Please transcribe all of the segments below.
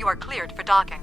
You are cleared for docking.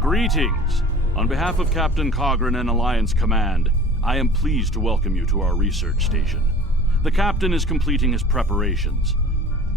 Greetings! On behalf of Captain Cogran and Alliance Command, I am pleased to welcome you to our research station. The Captain is completing his preparations.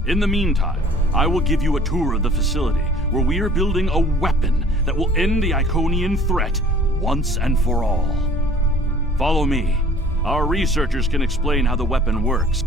In the meantime, I will give you a tour of the facility, where we are building a weapon that will end the Iconian threat once and for all. Follow me. Our researchers can explain how the weapon works.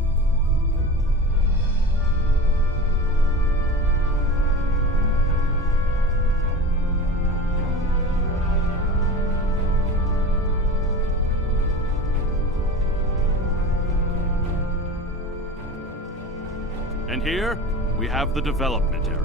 And here, we have the development area.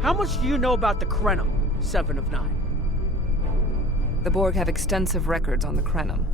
How much do you know about the Krenim, 7 of 9? The Borg have extensive records on the Krenim.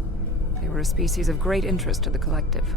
They were a species of great interest to the Collective.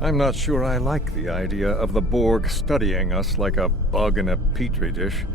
I'm not sure I like the idea of the Borg studying us like a bug in a petri dish.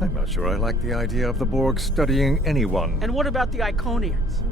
I'm not sure I like the idea of the Borg studying anyone. And what about the Iconians?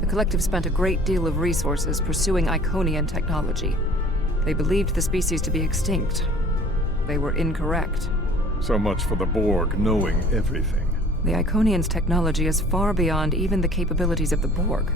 The Collective spent a great deal of resources pursuing Iconian technology. They believed the species to be extinct. They were incorrect. So much for the Borg knowing everything. The Iconians' technology is far beyond even the capabilities of the Borg.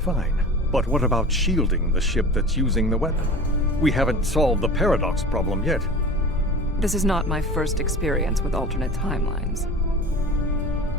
Fine. But what about shielding the ship that's using the weapon? We haven't solved the paradox problem yet. This is not my first experience with alternate timelines.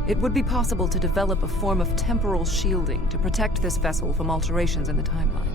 It would be possible to develop a form of temporal shielding to protect this vessel from alterations in the timeline.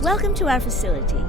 Welcome to our facility.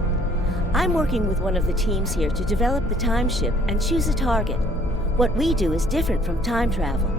I'm working with one of the teams here to develop the time ship and choose a target. What we do is different from time travel.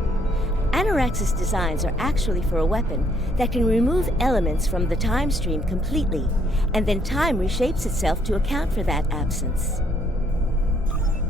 Anorax's designs are actually for a weapon that can remove elements from the time stream completely, and then time reshapes itself to account for that absence.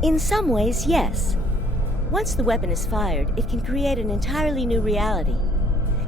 In some ways, yes. Once the weapon is fired, it can create an entirely new reality.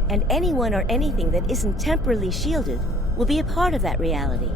And anyone or anything that isn't temporally shielded will be a part of that reality.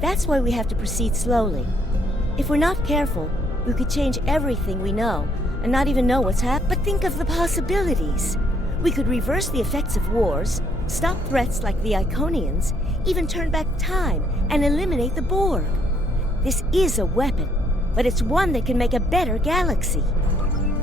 That's why we have to proceed slowly. If we're not careful, we could change everything we know and not even know what's happened. But think of the possibilities. We could reverse the effects of wars, stop threats like the Iconians, even turn back time and eliminate the Borg. This is a weapon, but it's one that can make a better galaxy.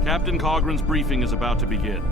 Captain Cogran's briefing is about to begin.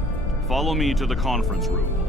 Follow me to the conference room.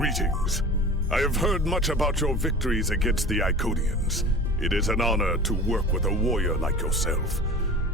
Greetings. I have heard much about your victories against the Iconians. It is an honor to work with a warrior like yourself.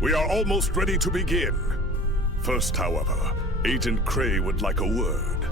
We are almost ready to begin. First, however, Agent Cray would like a word.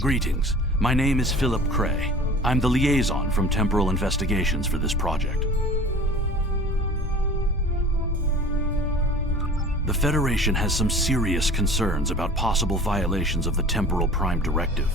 Greetings. My name is Philip Cray. I'm the liaison from Temporal Investigations for this project. The Federation has some serious concerns about possible violations of the Temporal Prime Directive.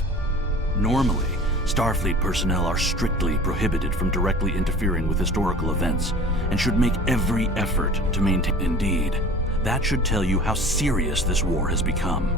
Normally, Starfleet personnel are strictly prohibited from directly interfering with historical events and should make every effort to maintain. Indeed, that should tell you how serious this war has become.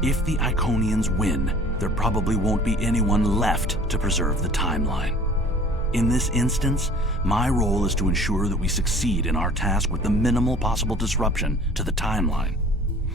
If the Iconians win, there probably won't be anyone left to preserve the timeline. In this instance, my role is to ensure that we succeed in our task with the minimal possible disruption to the timeline,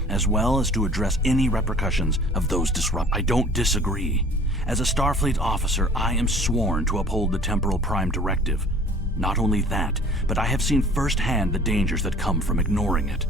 as well as to address any repercussions of those disruptions. I don't disagree. As a Starfleet officer, I am sworn to uphold the Temporal Prime Directive. Not only that, but I have seen firsthand the dangers that come from ignoring it.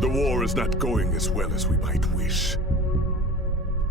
The war is not going as well as we might wish.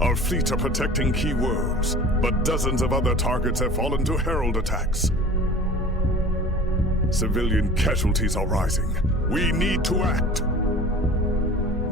Our fleets are protecting key worlds, but dozens of other targets have fallen to Herald attacks. Civilian casualties are rising. We need to act.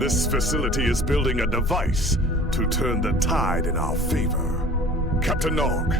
This facility is building a device to turn the tide in our favor. Captain Nog,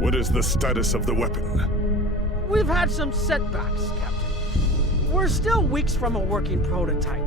what is the status of the weapon? We've had some setbacks, Captain. We're still weeks from a working prototype.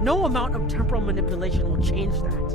No amount of temporal manipulation will change that.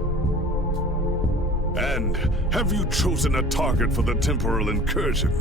And have you chosen a target for the temporal incursion?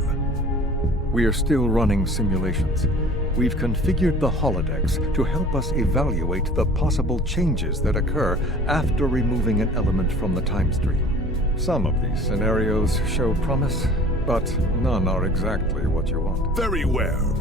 We are still running simulations. We've configured the holodecks to help us evaluate the possible changes that occur after removing an element from the time stream. Some of these scenarios show promise, but none are exactly what you want. Very well.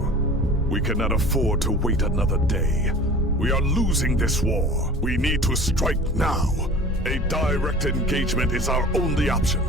We cannot afford to wait another day. We are losing this war. We need to strike now. A direct engagement is our only option.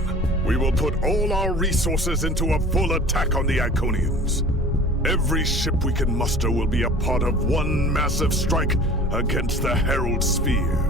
We will put all our resources into a full attack on the Iconians. Every ship we can muster will be a part of one massive strike against the Herald Sphere.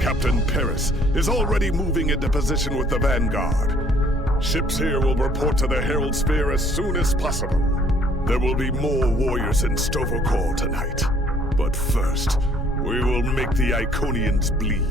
Captain Paris is already moving into position with the Vanguard. Ships here will report to the Herald Sphere as soon as possible. There will be more warriors in Sto-vo-kor tonight. But first, we will make the Iconians bleed.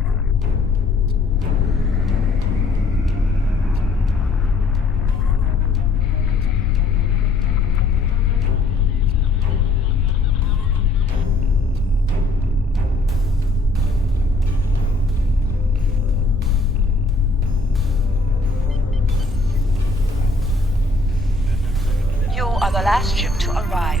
The last ship to arrive.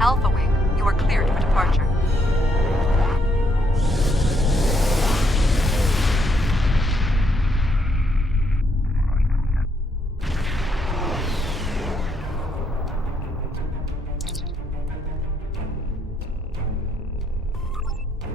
Alpha Wing, you are cleared for departure.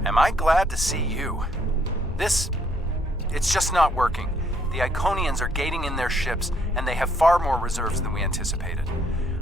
Am I glad to see you? It's just not working. The Iconians are gating in their ships, and they have far more reserves than we anticipated.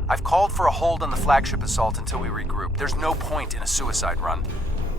I've called for a hold on the flagship assault until we regroup. There's no point in a suicide run.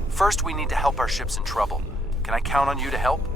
First, we need to help our ships in trouble. Can I count on you to help?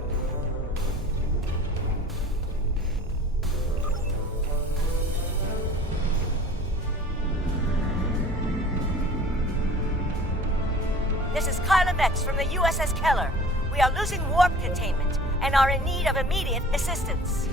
This is Carla Vex from the USS Keller. We are losing warp containment and are in need of immediate assistance.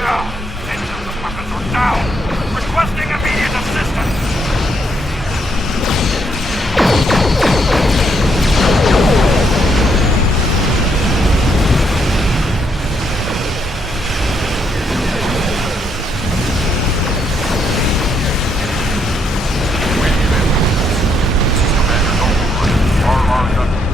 Engines and weapons are down! Requesting immediate assistance!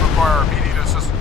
Require immediate assistance.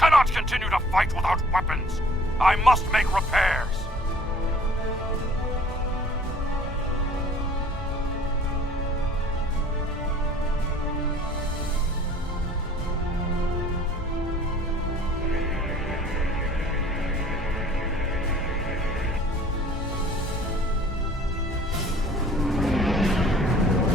cannot continue to fight without weapons. I must make repairs.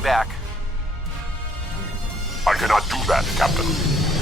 falling back. I cannot do that, Captain.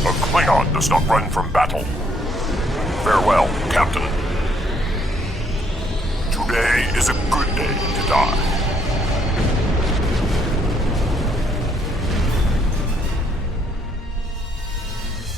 A Klingon does not run from battle. Farewell, Captain. Today is a good day to die.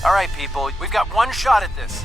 All right, people, we've got one shot at this.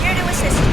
Here to assist you.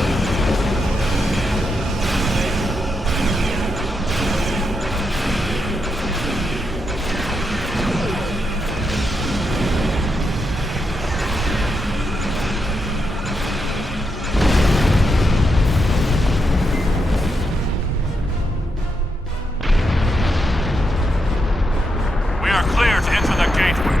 We are clear to enter the gateway.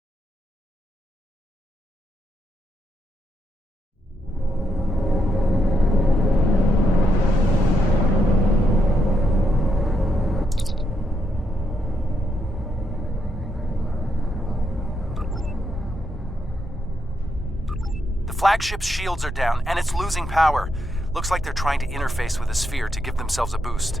The flagship's shields are down, and it's losing power. Looks like they're trying to interface with a sphere to give themselves a boost.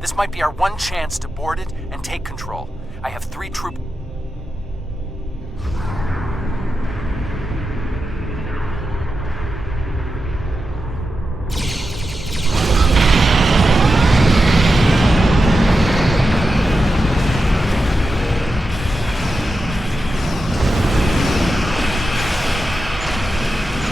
This might be our one chance to board it and take control. I have 3 troop...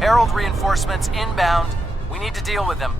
Herald reinforcements inbound. We need to deal with them.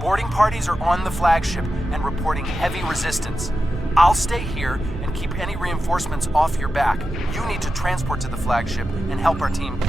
Boarding parties are on the flagship and reporting heavy resistance. I'll stay here and keep any reinforcements off your back. You need to transport to the flagship and help our team.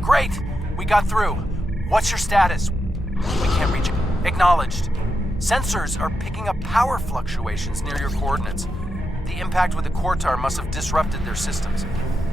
Great! We got through. What's your status? We can't reach it. Acknowledged. Sensors are picking up power fluctuations near your coordinates. The impact with the Quartar must have disrupted their systems.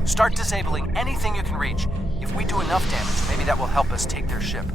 Start disabling anything you can reach. If we do enough damage, maybe that will help us take their ship.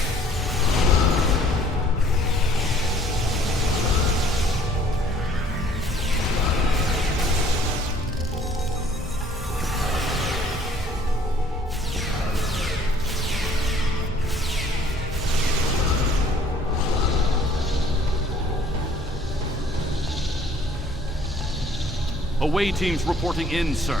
Away teams reporting in, sir.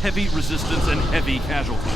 Heavy resistance and heavy casualties.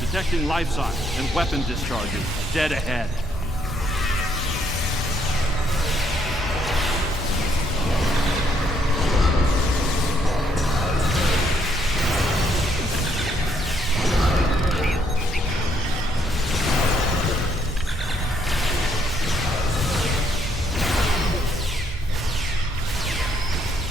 Detecting life signs and weapon discharges dead ahead.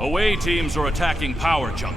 Away teams are attacking power jump.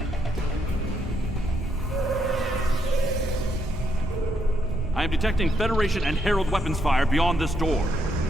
I am detecting Federation and Herald weapons fire beyond this door.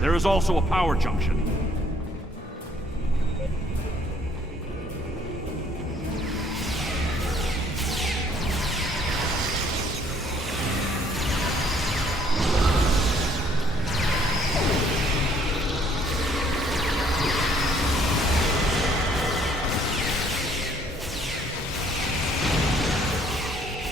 There is also a power junction.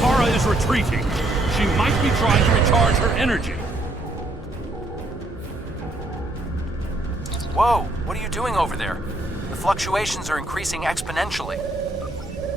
Matara is retreating. She might be trying to recharge her energy. Whoa, what are you doing over there? The fluctuations are increasing exponentially.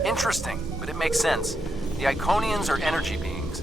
Interesting, but it makes sense. The Iconians are energy beings.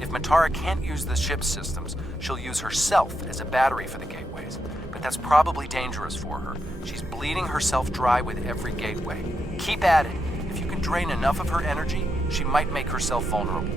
If Matara can't use the ship's systems, she'll use herself as a battery for the gateways. But that's probably dangerous for her. She's bleeding herself dry with every gateway. Keep at it. If you can drain enough of her energy, she might make herself vulnerable.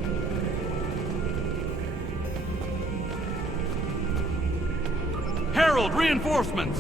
Herald, reinforcements!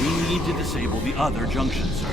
We need to disable the other junction, sir.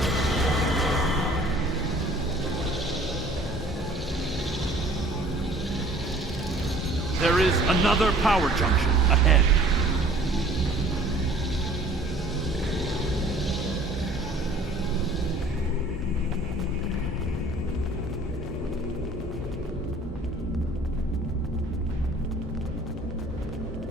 There is another power junction ahead.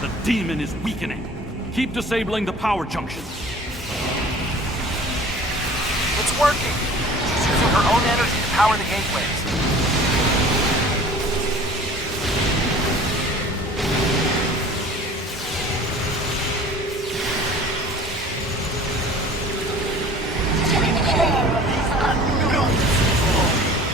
The demon is weakening. Keep disabling the power junctions. It's working! She's using her own energy to power the gateways.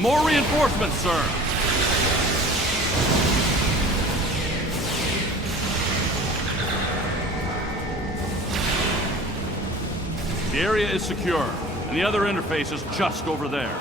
More reinforcements, sir. The area is secure, and the other interface is just over there.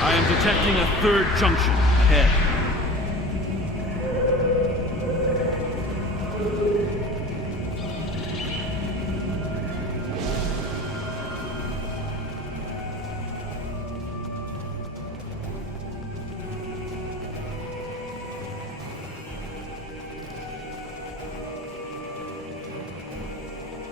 I am detecting a third junction ahead.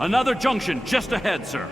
Another junction just ahead, sir.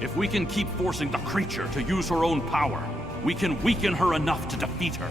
If we can keep forcing the creature to use her own power, we can weaken her enough to defeat her.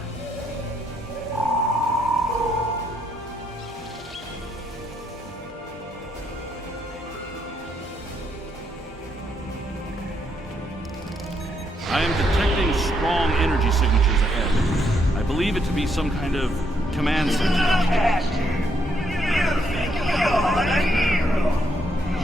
I am detecting strong energy signatures ahead. I believe it to be some kind of command center.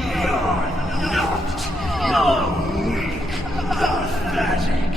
You're not. No. Pathetic.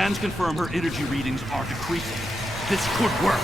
Scans confirm her energy readings are decreasing. This could work.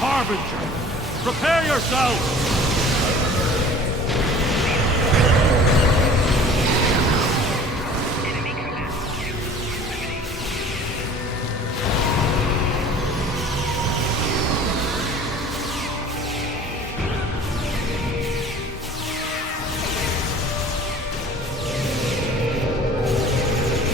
Harbinger! Prepare yourselves!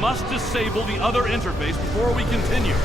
Must disable the other interface before we continue.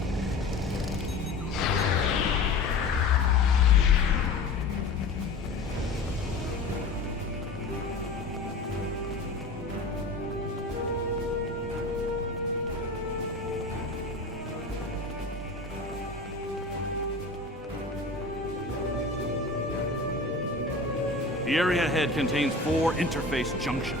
The area ahead contains 4 interface junctions.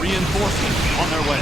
Reinforcements on their way.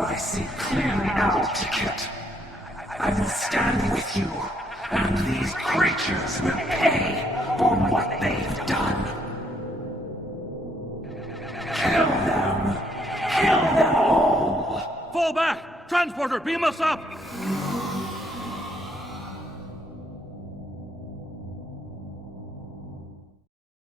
I see clearly now, Ticket. I will stand with you, and these creatures will pay for what they've done. Kill them! Kill them all! Fall back! Transporter, beam us up!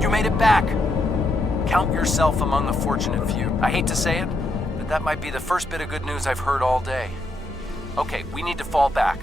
You made it back! Count yourself among the fortunate few. I hate to say it, but that might be the first bit of good news I've heard all day. Okay, we need to fall back.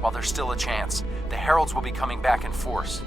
While there's still a chance, the Heralds will be coming back in force.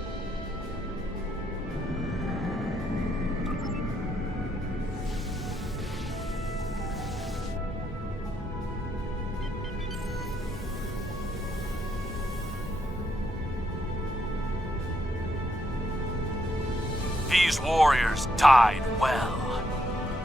These warriors died well,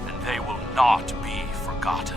and they will not be forgotten.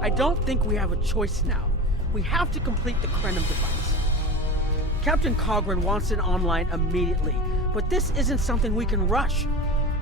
I don't think we have a choice now. We have to complete the Krenim device. Captain Cogran wants it online immediately, but this isn't something we can rush.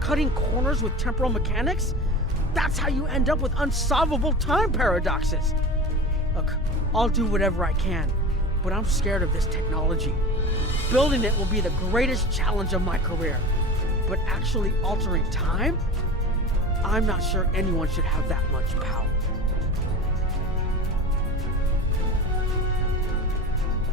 Cutting corners with temporal mechanics? That's how you end up with unsolvable time paradoxes. Look, I'll do whatever I can, but I'm scared of this technology. Building it will be the greatest challenge of my career, but actually altering time? I'm not sure anyone should have that much power.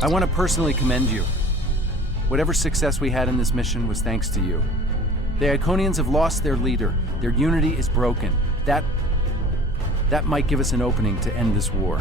I want to personally commend you. Whatever success we had in this mission was thanks to you. The Iconians have lost their leader. Their unity is broken. That might give us an opening to end this war.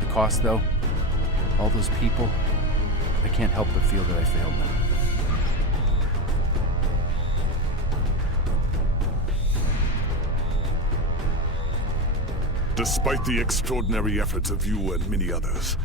The cost, though? All those people, I can't help but feel that I failed them. Despite the extraordinary efforts of you and many others,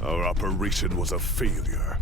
our operation was a failure.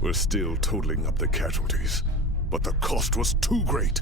We're still totaling up the casualties, but the cost was too great.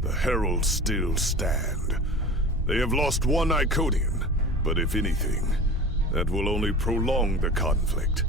The Heralds still stand. They have lost one Iconian, but if anything, that will only prolong the conflict.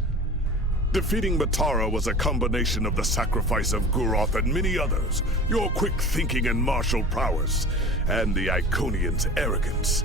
Defeating Matara was a combination of the sacrifice of Guroth and many others, your quick thinking and martial prowess, and the Iconians' arrogance.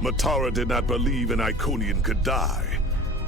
Matara did not believe an Iconian could die.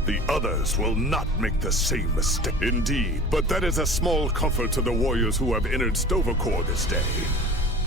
The others will not make the same mistake. Indeed, but that is a small comfort to the warriors who have entered Sto-vo-kor this day.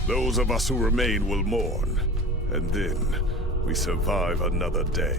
Those of us who remain will mourn, and then we survive another day.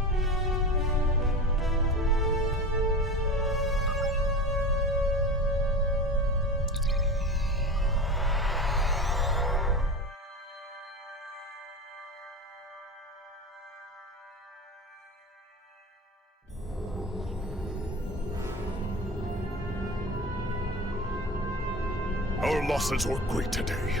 Our losses were great today,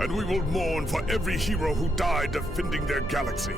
and we will mourn for every hero who died defending their galaxy.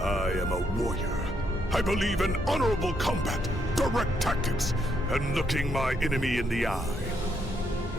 I am a warrior. I believe in honorable combat, direct tactics, and looking my enemy in the eye.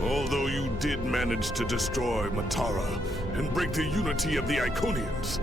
Although you did manage to destroy Matara and break the unity of the Iconians,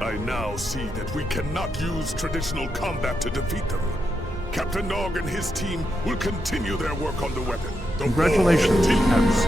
I now see that we cannot use traditional combat to defeat them. Captain Nog and his team will continue their work on the weapon. Congratulations, Caps.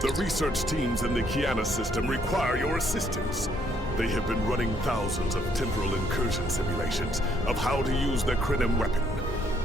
The research teams in the Kiana system require your assistance. They have been running thousands of temporal incursion simulations of how to use the Krenim weapon.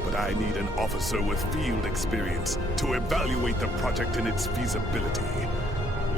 But I need an officer with field experience to evaluate the project and its feasibility.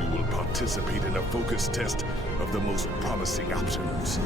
You will participate in a focus test of the most promising options.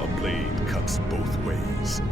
A blade cuts both ways.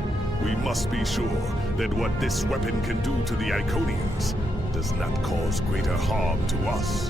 We must be sure that what this weapon can do to the Iconians does not cause greater harm to us.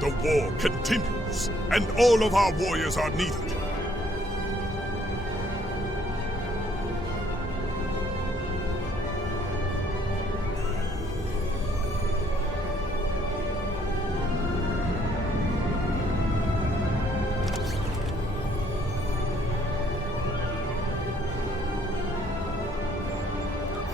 The war continues, and all of our warriors are needed.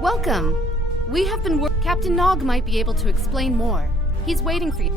Welcome! We have been Captain Nog might be able to explain more. He's waiting for you.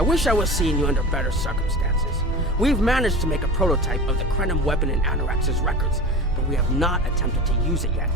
I wish I was seeing you under better circumstances. We've managed to make a prototype of the Krenim weapon in Anorax's records, but we have not attempted to use it yet.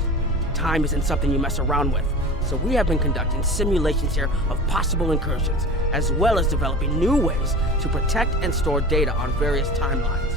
Time isn't something you mess around with, so we have been conducting simulations here of possible incursions, as well as developing new ways to protect and store data on various timelines.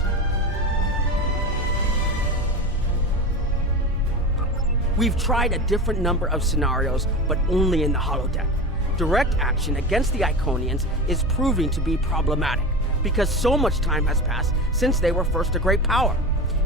We've tried a different number of scenarios, but only in the holodeck. Direct action against the Iconians is proving to be problematic, because so much time has passed since they were first a great power.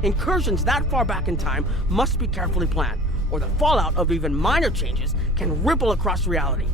Incursions that far back in time must be carefully planned, or the fallout of even minor changes can ripple across reality.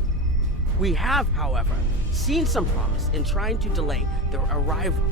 We have, however, seen some promise in trying to delay their arrival.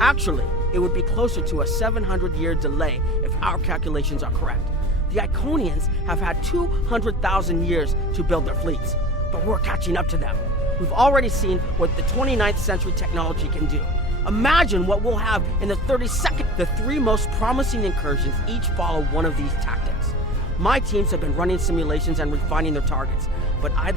Actually, it would be closer to a 700-year delay if our calculations are correct. The Iconians have had 200,000 years to build their fleets, but we're catching up to them. We've already seen what the 29th century technology can do. Imagine what we'll have in the 32nd. The three most promising incursions each follow one of these tactics. My teams have been running simulations and refining their targets, but I'd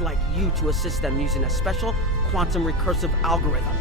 like you to assist them using a special quantum recursive algorithm.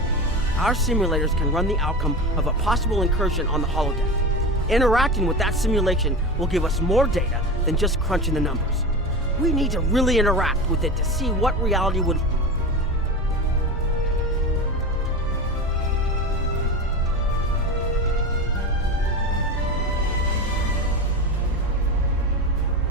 Our simulators can run the outcome of a possible incursion on the holodeck. Interacting with that simulation will give us more data than just crunching the numbers. We need to really interact with it to see what reality would...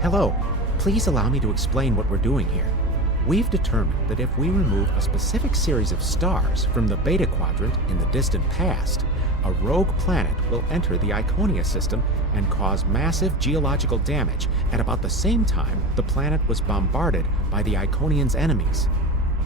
Hello. Please allow me to explain what we're doing here. We've determined that if we remove a specific series of stars from the Beta Quadrant in the distant past, a rogue planet will enter the Iconia system and cause massive geological damage at about the same time the planet was bombarded by the Iconians' enemies.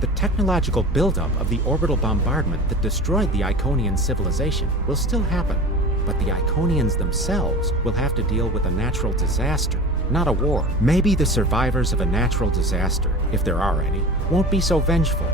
The technological buildup of the orbital bombardment that destroyed the Iconian civilization will still happen, but the Iconians themselves will have to deal with a natural disaster, not a war. Maybe the survivors of a natural disaster, if there are any, won't be so vengeful.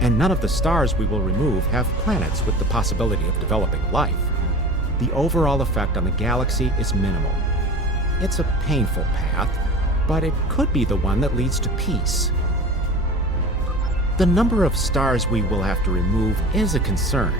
And none of the stars we will remove have planets with the possibility of developing life. The overall effect on the galaxy is minimal. It's a painful path, but it could be the one that leads to peace. The number of stars we will have to remove is a concern,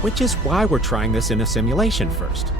which is why we're trying this in a simulation first.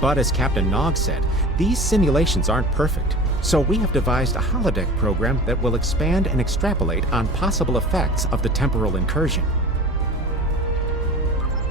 But as Captain Nog said, these simulations aren't perfect, so we have devised a holodeck program that will expand and extrapolate on possible effects of the temporal incursion.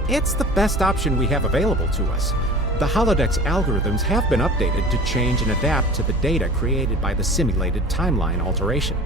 It's the best option we have available to us. The holodeck's algorithms have been updated to change and adapt to the data created by the simulated timeline alteration.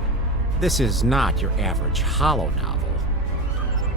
This is not your average holo novel.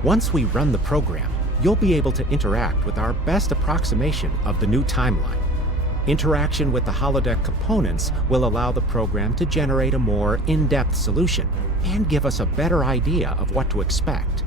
Once we run the program, you'll be able to interact with our best approximation of the new timeline. Interaction with the holodeck components will allow the program to generate a more in-depth solution and give us a better idea of what to expect.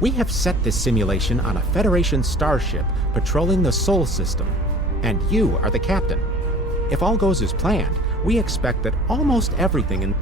We have set this simulation on a Federation starship patrolling the Sol system, and you are the captain. If all goes as planned, we expect that almost everything in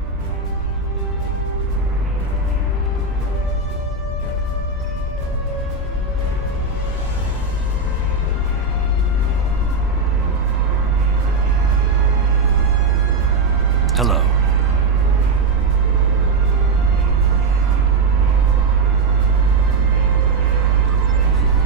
Hello.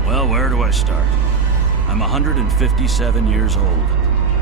Well, where do I start? I'm 157 years old.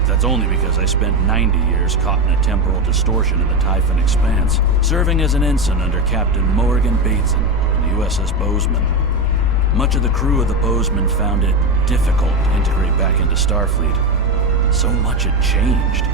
That's only because I spent 90 years caught in a temporal distortion in the Typhon Expanse, serving as an ensign under Captain Morgan Bateson in the USS Bozeman. Much of the crew of the Bozeman found it difficult to integrate back into Starfleet. So much had changed.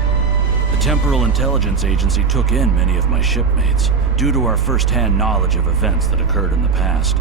The Temporal Intelligence Agency took in many of my shipmates, due to our first-hand knowledge of events that occurred in the past.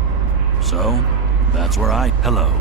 So, that's where Hello.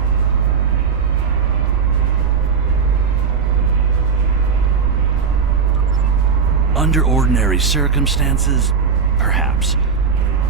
Under ordinary circumstances, perhaps.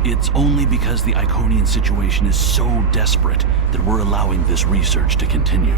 It's only because the Iconian situation is so desperate that we're allowing this research to continue.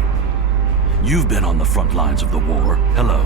You've been on the front lines of the war. Hello.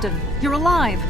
Captain, you're alive!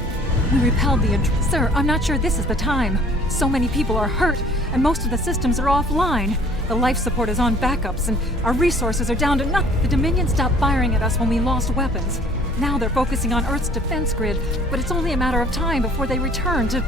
We repelled the Sir, I'm not sure this is the time. So many people are hurt, and most of the systems are offline. The life support is on backups, and our resources are down to nothing. The Dominion stopped firing at us when we lost weapons. Now they're focusing on Earth's defense grid, but it's only a matter of time before they return to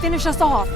finish us off.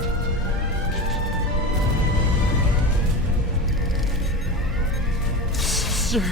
Sir,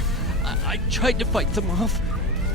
I tried to fight them off.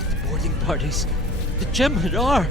The boarding parties, the Jem'Hadar.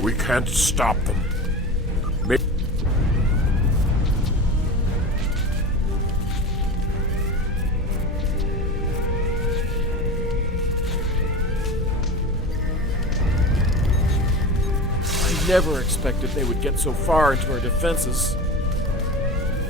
We can't stop them. I never expected they would get so far into our defenses.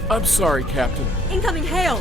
I'm sorry, Captain. Incoming hail!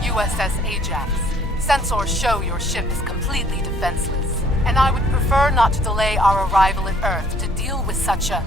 USS Ajax. Sensors show your ship is completely defenseless, and I would prefer not to delay our arrival at Earth to deal with such a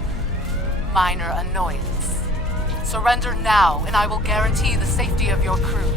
minor annoyance. Surrender now, and I will guarantee the safety of your crew.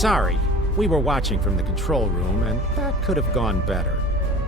Sorry, we were watching from the control room, and that could have gone better.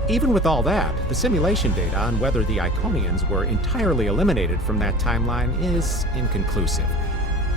Even with all that, the simulation data on whether the Iconians were entirely eliminated from that timeline is inconclusive.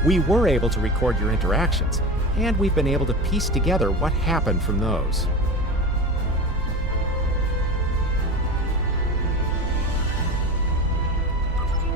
We were able to record your interactions, and we've been able to piece together what happened from those.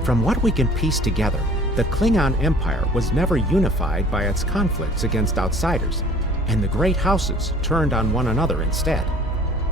From what we can piece together, the Klingon Empire was never unified by its conflicts against outsiders, and the great houses turned on one another instead.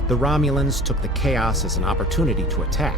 The Romulans took the chaos as an opportunity to attack.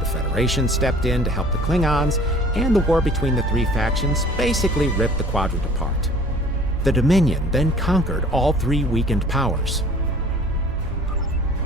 The Federation stepped in to help the Klingons, and the war between the three factions basically ripped the quadrant apart. The Dominion then conquered all three weakened powers.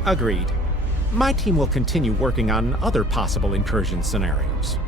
Agreed. My team will continue working on other possible incursion scenarios.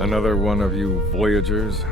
Another one of you Voyagers?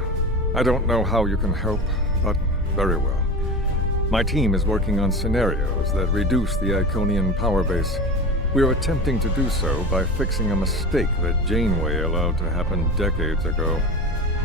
I don't know how you can help, but very well. My team is working on scenarios that reduce the Iconian power base. We're attempting to do so by fixing a mistake that Janeway allowed to happen decades ago.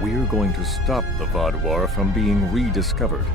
We're going to stop the Vaadwaur from being rediscovered.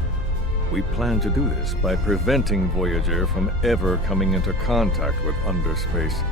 We plan to do this by preventing Voyager from ever coming into contact with Underspace.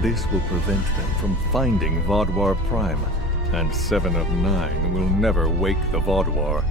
This will prevent them from finding Vaadwaur Prime, and 7 of 9 will never wake the Vaadwaur.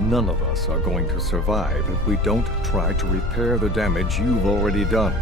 None of us are going to survive if we don't try to repair the damage you've already done.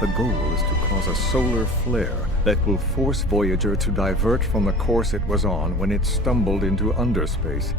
The goal is to cause a solar flare that will force Voyager to divert from the course it was on when it stumbled into Underspace.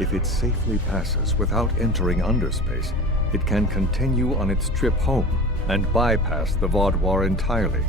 If it safely passes without entering Underspace, it can continue on its trip home and bypass the Vaadwaur entirely.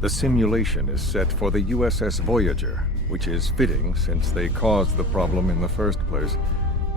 The simulation is set for the USS Voyager, which is fitting since they caused the problem in the first place.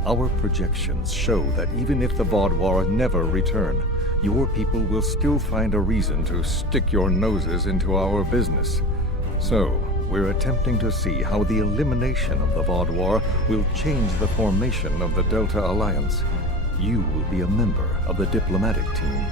Our projections show that even if the Vaadwaur never return, your people will still find a reason to stick your noses into our business. So, we're attempting to see how the elimination of the Vaadwaur will change the formation of the Delta Alliance. You will be a member of the diplomatic team.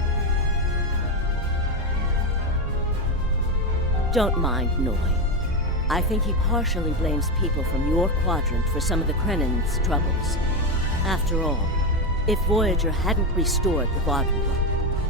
don't mind Noi. I think he partially blames people from your quadrant for some of the Krennin's troubles. After all, if Voyager hadn't restored the Quadrant,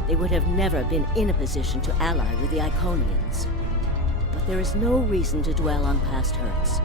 they would have never been in a position to ally with the Iconians. But there is no reason to dwell on past hurts.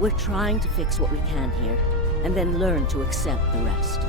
We're trying to fix what we can here, and then learn to accept the rest.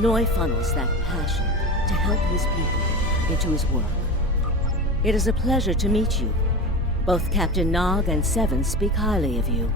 Noi funnels that passion to help his people into his work. It is a pleasure to meet you. Both Captain Nog and Seven speak highly of you.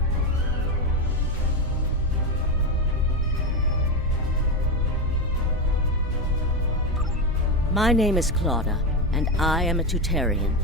My name is Claudia, and I am a Tutarian.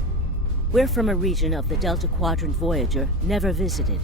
We're from a region of the Delta Quadrant Voyager never visited,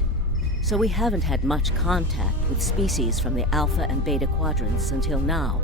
so we haven't had much contact with species from the Alpha and Beta Quadrants until now.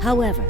However,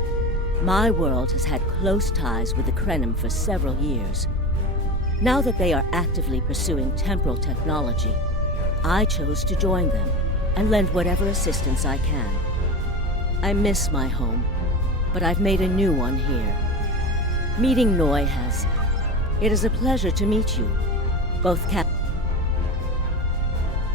my world has had close ties with the Krenim for several years. Now that they are actively pursuing temporal technology, I chose to join them and lend whatever assistance I can. I miss my home, but I've made a new one here. Meeting Noi has... It is a pleasure to meet you, both Captain...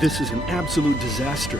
This is an absolute disaster.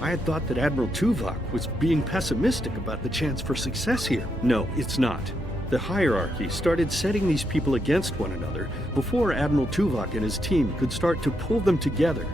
I had thought that Admiral Tuvok was being pessimistic about the chance for success here. No, it's not. The hierarchy started setting these people against one another before Admiral Tuvok and his team could start to pull them together.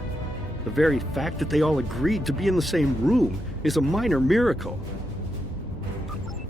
The very fact that they all agreed to be in the same room is a minor miracle.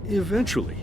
Eventually,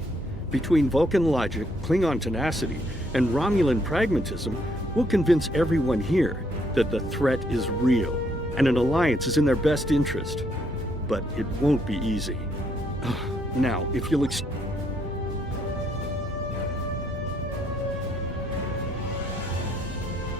between Vulcan logic, Klingon tenacity, and Romulan pragmatism, we'll convince everyone here that the threat is real, and an alliance is in their best interest. But it won't be easy. Now, if you'll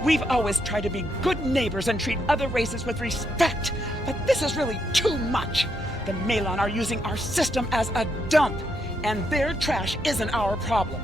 We've always tried to be good neighbors and treat other races with respect, but this is really too much. The Malon are using our system as a dump, and their trash isn't our problem.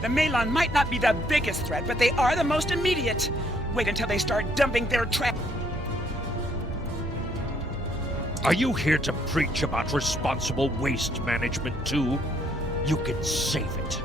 The Malon might not be the biggest threat, but they are the most immediate. Wait until they start dumping their trash. Are you here to preach about responsible waste management too? You can save it.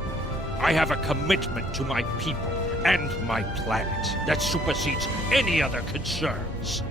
I have a commitment to my people and my planet that supersedes any other concerns.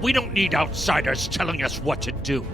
We don't need outsiders telling us what to do.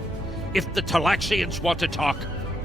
If the Talaxians want to talk,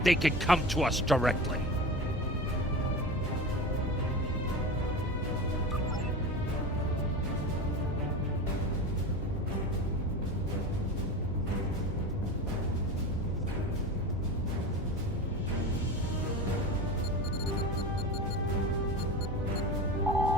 they can come to us directly.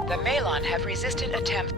The Malon have resisted attempts.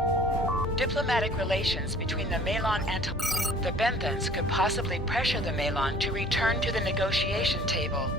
Diplomatic relations between the Malon and the Benthans could possibly pressure the Malon to return to the negotiation table.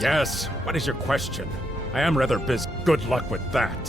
Yes, what is your question? I am rather busy. Good luck with that.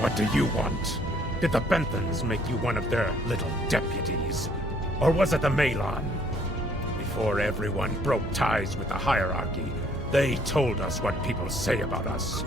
What do you want? Did the Benthans make you one of their little deputies? Or was it the Malon? Before everyone broke ties with the hierarchy, they told us what people say about us.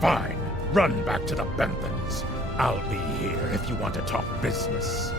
Fine, run back to the Benthans. I'll be here if you want to talk business.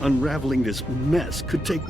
Unraveling this mess could take...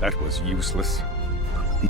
That was useless.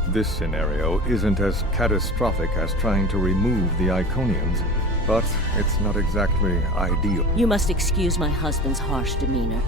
This scenario isn't as catastrophic as trying to remove the Iconians, but it's not exactly ideal. You must excuse my husband's harsh demeanor.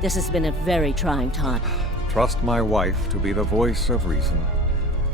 This has been a very trying time. Trust my wife to be the voice of reason.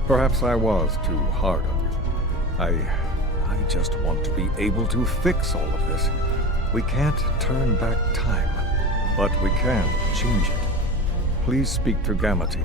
Perhaps I was too hard on you. I just want to be able to fix all of this. We can't turn back time, but we can change it. Please speak to Gamma Team.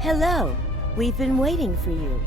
Hello. We've been waiting for you.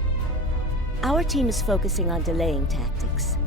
Our team is focusing on delaying tactics.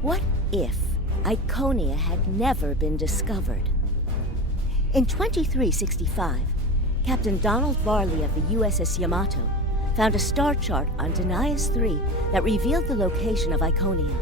What if Iconia had never been discovered? In 2365, Captain Donald Varley of the USS Yamato found a star chart on Denias 3 that revealed the location of Iconia.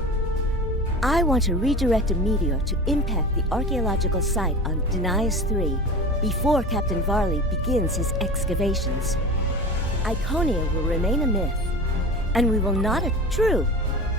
I want to redirect a meteor to impact the archaeological site on Denias 3 before Captain Varley begins his excavations. Iconia will remain a myth, and we will not true.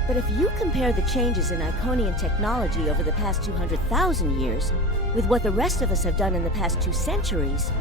But if you compare the changes in Iconian technology over the past 200,000 years with what the rest of us have done in the past 2 centuries,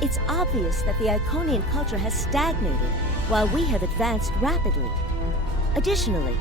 it's obvious that the Iconian culture has stagnated while we have advanced rapidly. Additionally,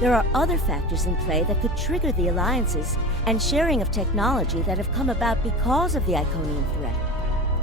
there are other factors in play that could trigger the alliances and sharing of technology that have come about because of the Iconian threat.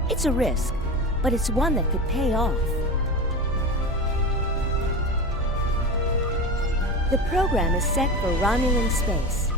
It's a risk, but it's one that could pay off. The program is set for Romulan space.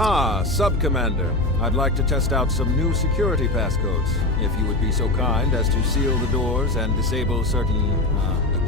Ah, Sub-Commander. I'd like to test out some new security passcodes, if you would be so kind as to seal the doors and disable certain,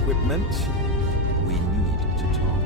equipment. We need to talk.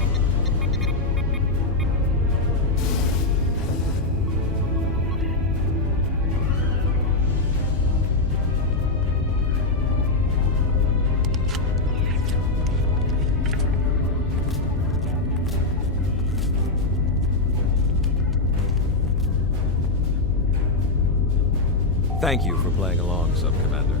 Thank you for playing along, Sub-Commander.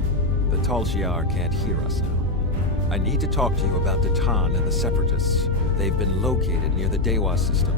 The Tal Shiar can't hear us now. I need to talk to you about Datan and the Separatists. They've been located near the Dewa system.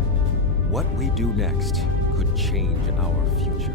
What we do next could change our future.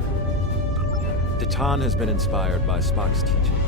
Datan has been inspired by Spock's teaching.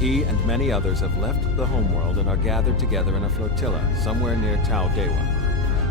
He and many others have left the homeworld and are gathered together in a flotilla somewhere near Tau Dewa.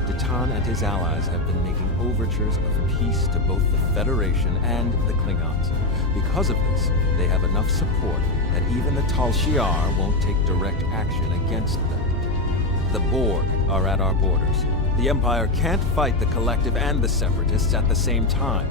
Datan and his allies have been making overtures of peace to both the Federation and the Klingons. Because of this, they have enough support that even the Tal Shiar won't take direct action against them. The Borg are at our borders. The Empire can't fight the Collective and the Separatists at the same time.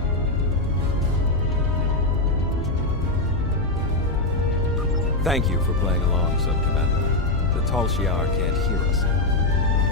Thank you for playing along, Sub-Commander. The Tal Shiar can't hear us now.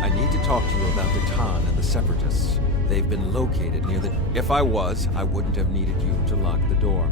I need to talk to you about Datan and the Separatists. They've been located near the... If I was, I wouldn't have needed you to lock the door.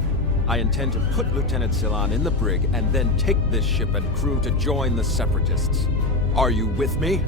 I intend to put Lieutenant Silan in the brig and then take this ship and crew to join the Separatists. Are you with me?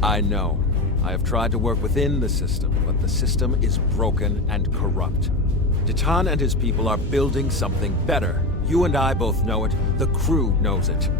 I know. I have tried to work within the system, but the system is broken and corrupt. Datan and his people are building something better. You and I both know it. The crew knows it.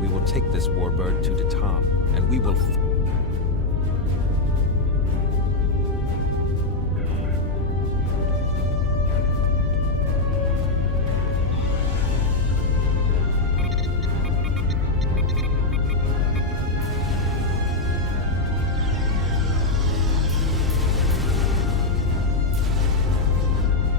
We will take this warbird to Datan, and we will...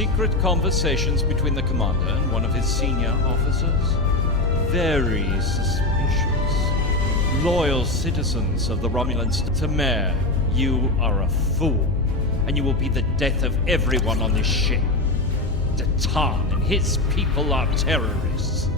secret conversations between the commander and one of his senior officers? Very suspicious. Loyal citizens of the Romulan Tamer, you are a fool, and you will be the death of everyone on this ship. Datan and his people are terrorists.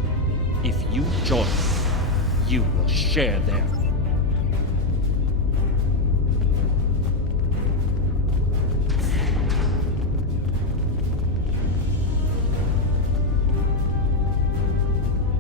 If you join them, you will share them.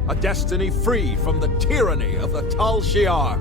A destiny free from the tyranny of the Tal Shiar.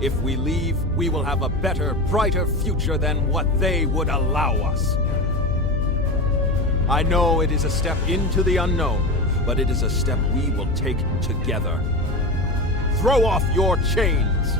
If we leave, we will have a better, brighter future than what they would allow us. I know it is a step into the unknown, but it is a step we will take together. Throw off your chains.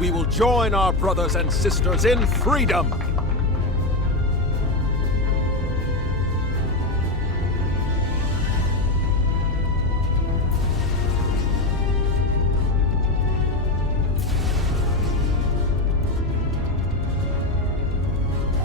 We will join our brothers and sisters in freedom.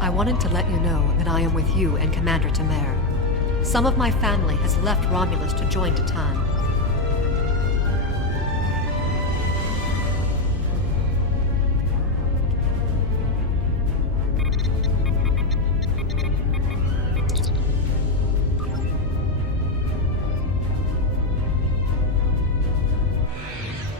I wanted to let you know that I am with you and Commander Tamer. Some of my family has left Romulus to join Datan.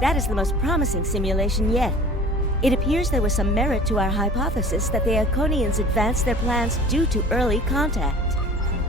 That is the most promising simulation yet. It appears there was some merit to our hypothesis that the Iconians advanced their plans due to early contact.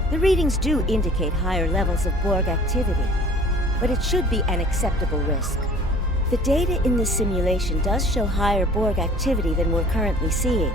The readings do indicate higher levels of Borg activity, but it should be an acceptable risk. The data in this simulation does show higher Borg activity than we're currently seeing,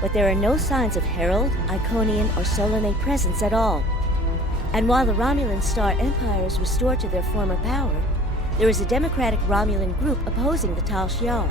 but there are no signs of Herald, Iconian, or Solanae presence at all. And while the Romulan Star Empire is restored to their former power, there is a democratic Romulan group opposing the Tal Shiar.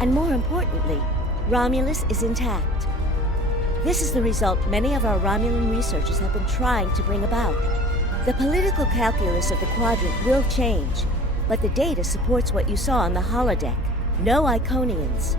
And more importantly, Romulus is intact. This is the result many of our Romulan researchers have been trying to bring about. The political calculus of the Quadrant will change, but the data supports what you saw on the holodeck. No Iconians.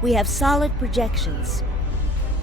We have solid projections.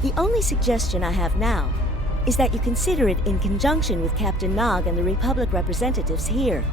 The only suggestion I have now is that you consider it in conjunction with Captain Nog and the Republic representatives here.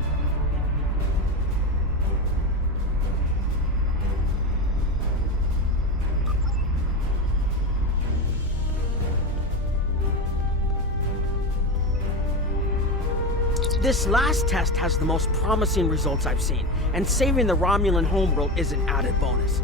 This last test has the most promising results I've seen, and saving the Romulan homeworld is an added bonus.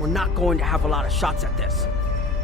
We're not going to have a lot of shots at this.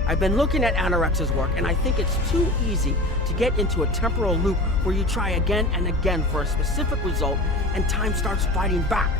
I've been looking at Anorex's work, and I think it's too easy to get into a temporal loop where you try again and again for a specific result, and time starts fighting back.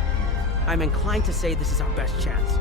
I'm inclined to say this is our best chance.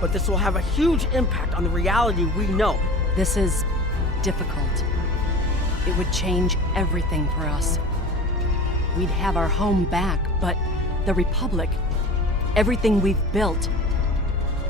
But this will have a huge impact on the reality we know. This is difficult. It would change everything for us. We'd have our home back, but the Republic, everything we've built,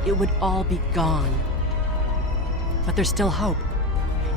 it would all be gone. But there's still hope.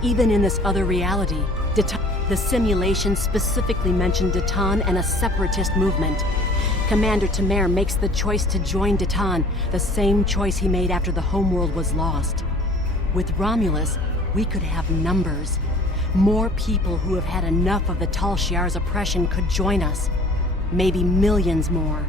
Even in this other reality, the simulation specifically mentioned Datan and a separatist movement. Commander Tamer makes the choice to join Datan, the same choice he made after the homeworld was lost. With Romulus, we could have numbers. More people who have had enough of the Tal Shiar's oppression could join us. Maybe millions more.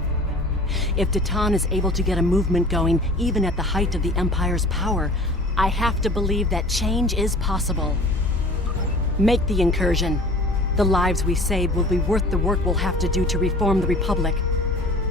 If Datan is able to get a movement going, even at the height of the Empire's power, I have to believe that change is possible. Make the incursion. The lives we save will be worth the work we'll have to do to reform the Republic.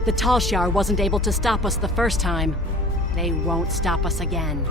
The Tal Shiar wasn't able to stop us the first time. They won't stop us again.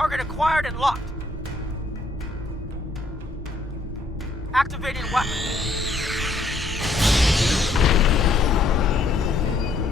Target acquired and locked. Activating weapon.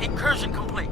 Incursion complete.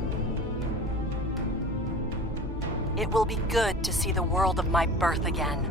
It will be good to see the world of my birth again.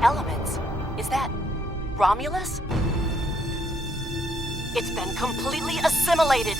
Elements? Is that Romulus? It's been completely assimilated.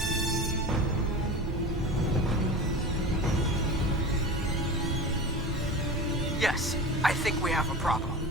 Yes, I think we have a problem.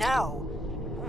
No.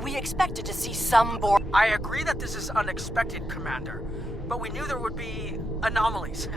We expected to see some Borg. I agree that this is unexpected, Commander, but we knew there would be anomalies.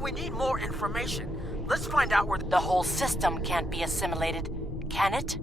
We need more information. Let's find out where the whole system can't be assimilated, can it?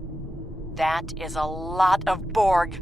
That is a lot of Borg.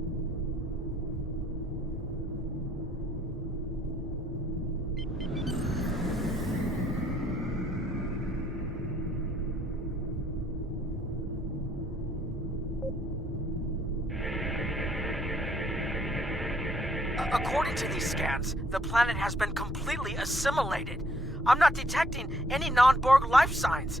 According to these scans, the planet has been completely assimilated. I'm not detecting any non-Borg life signs.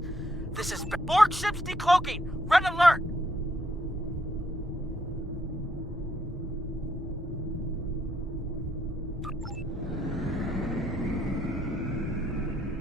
This is Borg ships decloaking. Red alert!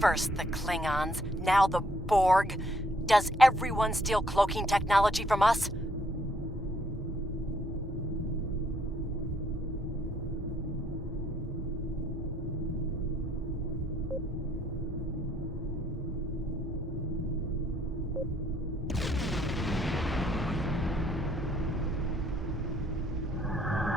First the Klingons, now the Borg. Does everyone steal cloaking technology from us?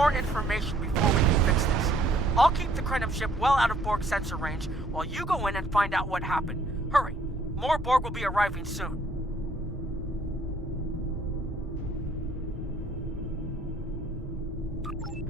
more information before we can fix this. I'll keep the Krenim ship well out of Borg sensor range while you go in and find out what happened. Hurry. More Borg will be arriving soon.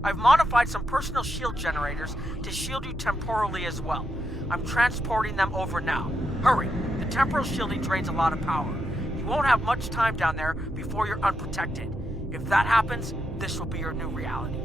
I've modified some personal shield generators to shield you temporally as well. I'm transporting them over now. Hurry. The temporal shielding drains a lot of power. You won't have much time down there before you're unprotected. If that happens, this will be your new reality.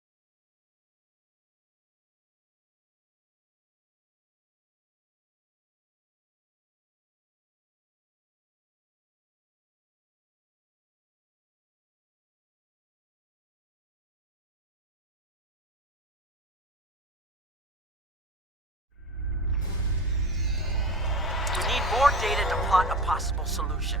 data to plot a possible solution.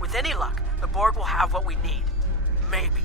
With any luck, the Borg will have what we need. Maybe.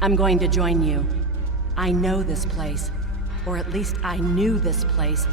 I'm going to join you. I know this place. Or at least I knew this place.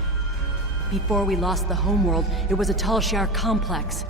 Before we lost the homeworld, it was a Tal Shiar complex.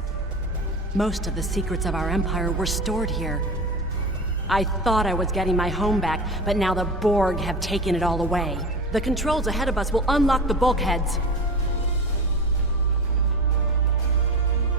Most of the secrets of our empire were stored here. I thought I was getting my home back, but now the Borg have taken it all away. The controls ahead of us will unlock the bulkheads.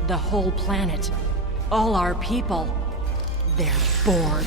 The whole planet. All our people. They're Borg.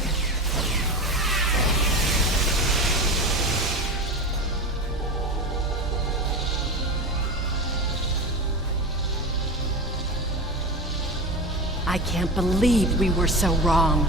I can't believe we were so wrong.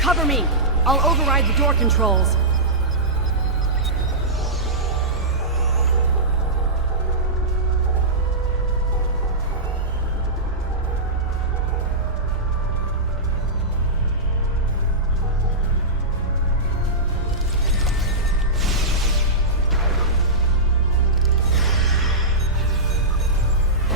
Cover me! I'll override the door controls.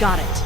Got it.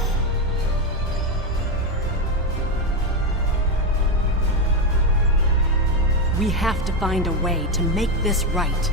We have to find a way to make this right.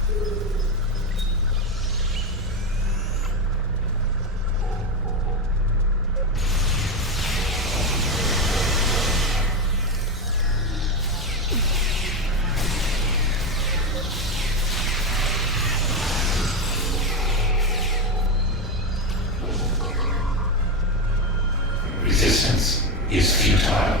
Resistance is futile.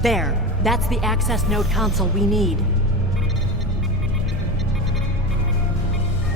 There. That's the access node console we need.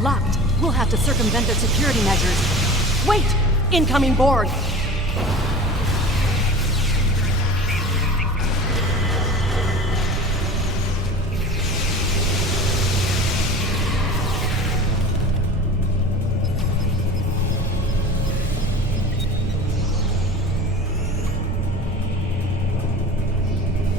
Locked. We'll have to circumvent their security measures. Wait! Incoming Borg!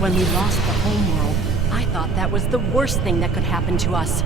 When we lost the homeworld, I thought that was the worst thing that could happen to us.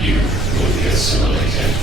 You will be assimilated.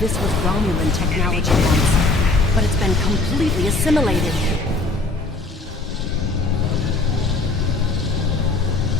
This was Romulan technology once, but it's been completely assimilated.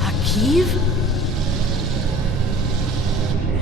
Akiv?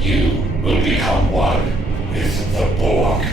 You will become one with the Borg.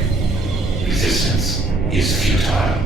Resistance is futile.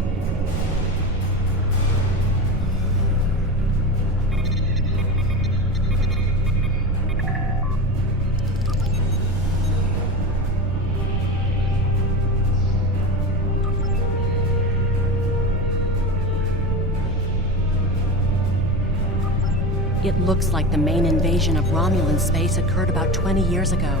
It looks like the main invasion of Romulan space occurred about 20 years ago.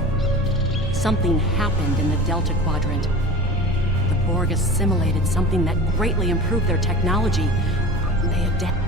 Something happened in the Delta Quadrant. The Borg assimilated something that greatly improved their technology. They adapted.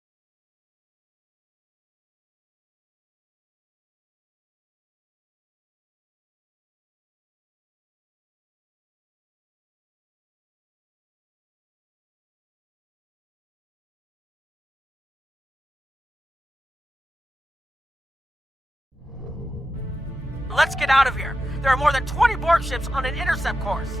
Let's get out of here. There are more than 20 Borg ships on an intercept course.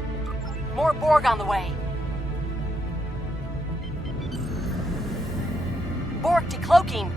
More Borg on the way. Borg decloaking.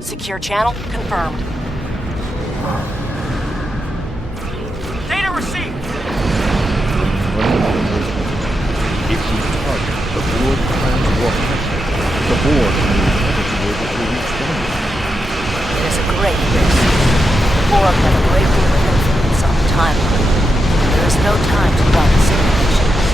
Secure channel confirmed. Data received! If we target the Borg transport network, the Borg may never be able to reach them. It is a great risk. The Borg have a great deal of influence on the timeline. There is no time to run simulations.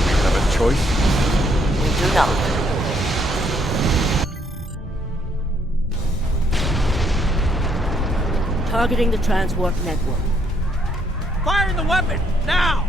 Do you have a choice? We do not. Targeting the transwarp network. Firing the weapon, now!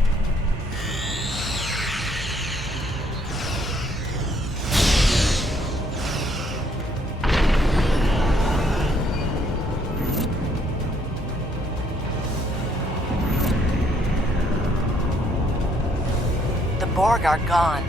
The Borg are gone.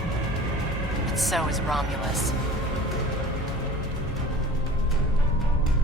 And so is Romulus.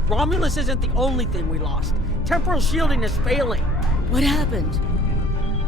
Romulus isn't the only thing we lost. Temporal shielding is failing. What happened?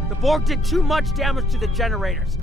The Borg did too much damage to the generators.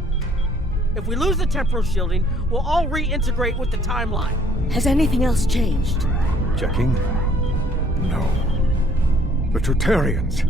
If we lose the temporal shielding, we'll all reintegrate with the timeline. Has anything else changed? Checking? No. The Tutarians.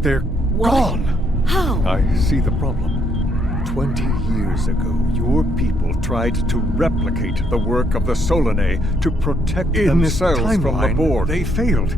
They're What? gone! How? I see the problem. 20 years ago, your people tried to replicate the work of the Solanae to protect themselves from the board. They failed.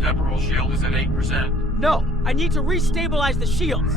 Temporal shield is at 8%. No, I need to restabilize the shields.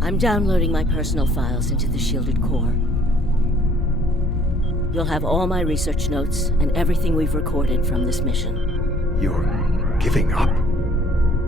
I'm downloading my personal files into the shielded core. You'll have all my research notes and everything we've recorded from this mission. You're giving up?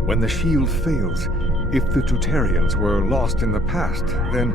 When the shield fails, if the Tutarians were lost in the past, then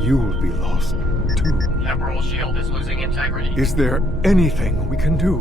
you'll be lost too. Temporal shield is losing integrity. Is there anything we can do?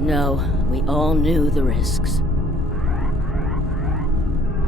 No, we all knew the risks.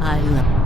I love...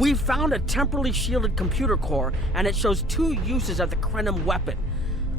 We've found a temporally shielded computer core, and it shows 2 uses of the Krenim weapon.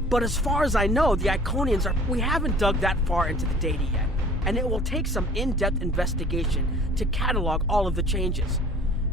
But as far as I know, the Iconians are... We haven't dug that far into the data yet, and it will take some in-depth investigation to catalog all of the changes.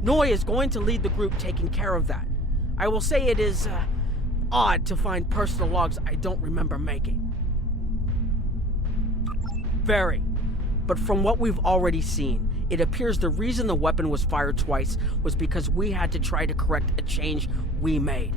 Noi is going to lead the group taking care of that. I will say it is, odd to find personal logs I don't remember making. Very. But from what we've already seen, it appears the reason the weapon was fired twice was because we had to try to correct a change we made.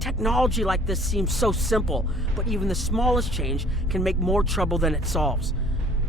Technology like this seems so simple, but even the smallest change can make more trouble than it solves.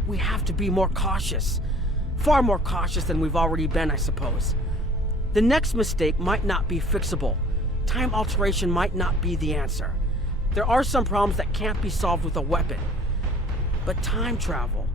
We have to be more cautious. Far more cautious than we've already been, I suppose. The next mistake might not be fixable. Time alteration might not be the answer. There are some problems that can't be solved with a weapon. But time travel...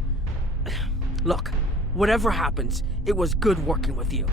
Look, whatever happens, it was good working with you.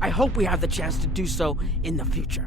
I hope we have the chance to do so in the future.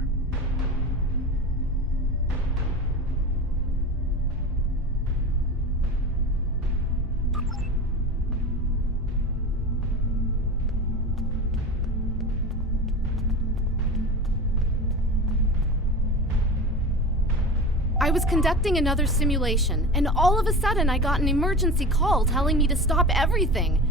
I was conducting another simulation, and all of a sudden I got an emergency call telling me to stop everything.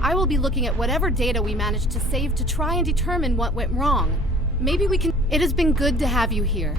I will be looking at whatever data we managed to save to try and determine what went wrong. Maybe we can... It has been good to have you here,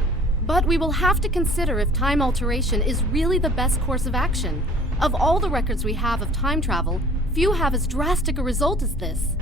but we will have to consider if time alteration is really the best course of action. Of all the records we have of time travel, few have as drastic a result as this.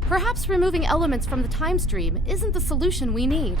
Perhaps removing elements from the time stream isn't the solution we need.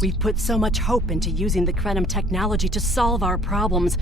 We've put so much hope into using the Krenim technology to solve our problems.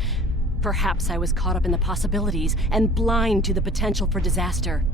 Perhaps I was caught up in the possibilities and blind to the potential for disaster.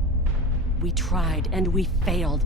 We tried and we failed.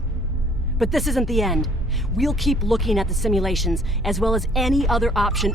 But this isn't the end. We'll keep looking at the simulations as well as any other option.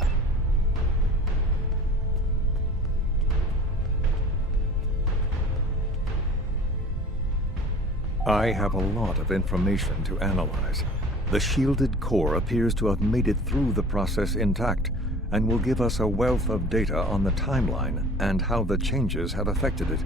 I have a lot of information to analyze. The shielded core appears to have made it through the process intact, and will give us a wealth of data on the timeline and how the changes have affected it.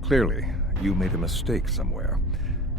Clearly, you made a mistake somewhere.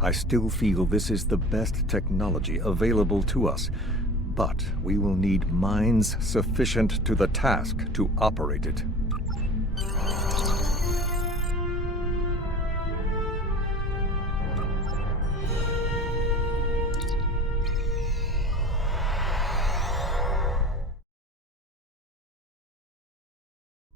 I still feel this is the best technology available to us, but we will need minds sufficient to the task to operate it.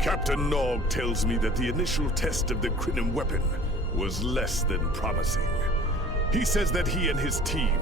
Captain Nog tells me that the initial test of the Krenim weapon was less than promising. He says that he and his team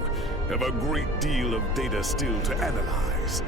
have a great deal of data still to analyze.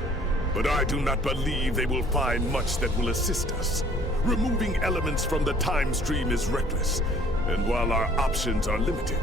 but I do not believe they will find much that will assist us. Removing elements from the time stream is reckless, and while our options are limited,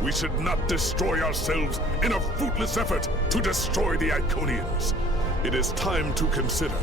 we should not destroy ourselves in a fruitless effort to destroy the Iconians. It is time to consider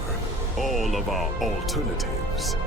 all of our alternatives.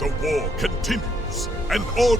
The war continues, and all...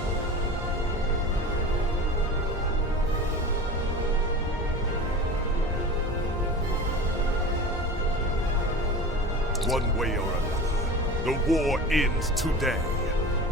One way or another, the war ends today.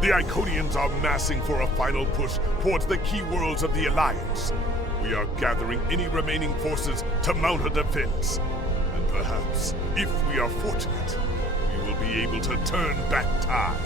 The Iconians are massing for a final push towards the key worlds of the Alliance. We are gathering any remaining forces to mount a defense. And perhaps, if we are fortunate, we will be able to turn back time.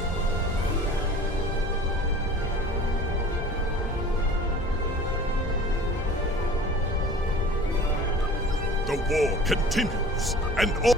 The war continues, and all